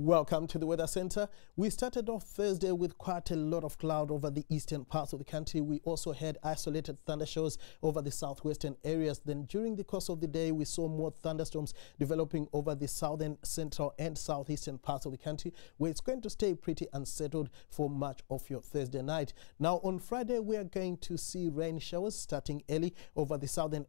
Welcome to the Weather Center. We started off Thursday with quite a lot of cloud over the eastern parts of the country. We also had isolated thundershowers over the southwestern areas. Then during the course of the day, we saw more thunderstorms developing over the southern, central and southeastern parts of the country, where it's going to stay pretty unsettled for much of your Thursday night. Now on Friday, we are going to see rain showers starting early over the southern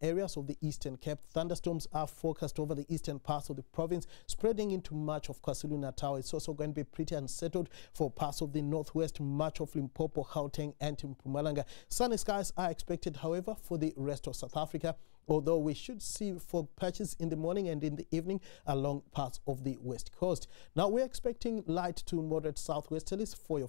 areas of the Eastern Cape. Thunderstorms are forecast over the eastern parts of the province, spreading into much of KwaZulu-Natal. It's also going to be pretty unsettled for parts of the northwest, much of Limpopo, Gauteng and Mpumalanga. Sunny skies are expected, however, for the rest of South Africa, although we should see fog patches in the morning and in the evening along parts of the west coast. Now we're expecting light to moderate southwesterlies for your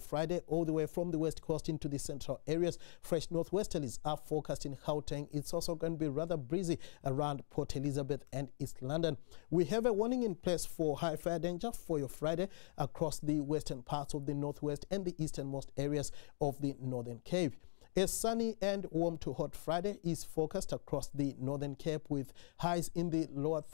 Friday, all the way from the west coast into the central areas. Fresh northwesterlies are forecast in Gauteng. It's also going to be rather breezy around Port Elizabeth and East London. We have a warning in place for high fire danger for your Friday across the western parts of the northwest and the easternmost areas of the Northern Cape. A sunny and warm to hot Friday is forecast across the Northern Cape, with highs in the lower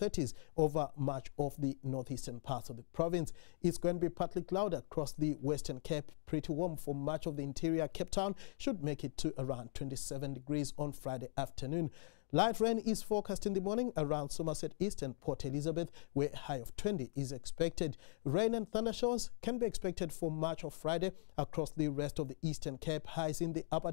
30s over much of the northeastern parts of the province. It's going to be partly cloudy across the Western Cape, pretty warm for much of the interior. Cape Town should make it to around 27 degrees on Friday afternoon. Light rain is forecast in the morning around Somerset East and Port Elizabeth, where a high of 20 is expected. Rain and thundershowers can be expected for much of Friday across the rest of the Eastern Cape. Highs in the upper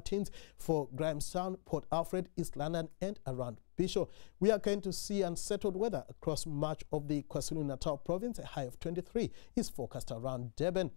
teens for Grahamstown, Port Alfred, East London and around Bishop. We are going to see unsettled weather across much of the KwaZulu-Natal province. A high of 23 is forecast around Durban.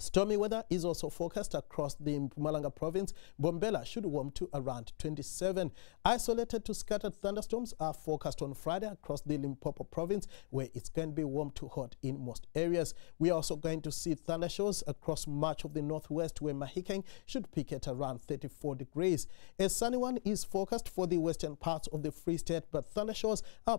Stormy weather is also forecast across the Mpumalanga province. Bombela should warm to around 27. Isolated to scattered thunderstorms are forecast on Friday across the Limpopo province, where it's going to be warm to hot in most areas. We are also going to see thundershowers across much of the northwest, where Mahikeng should peak at around 34 degrees. A sunny one is forecast for the western parts of the Free State, but thundershowers are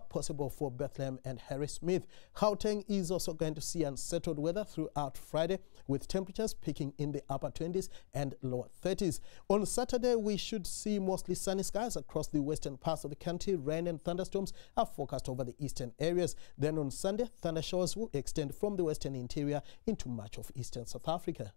possible for Bethlehem and Harrismith. Gauteng is also going to see unsettled weather throughout Friday, with temperatures peaking in the upper 20s and lower 30s. On Saturday, we should see mostly sunny skies across the western parts of the country. Rain and thunderstorms are forecast over the eastern areas. Then on Sunday, thundershowers will extend from the western interior into much of eastern South Africa.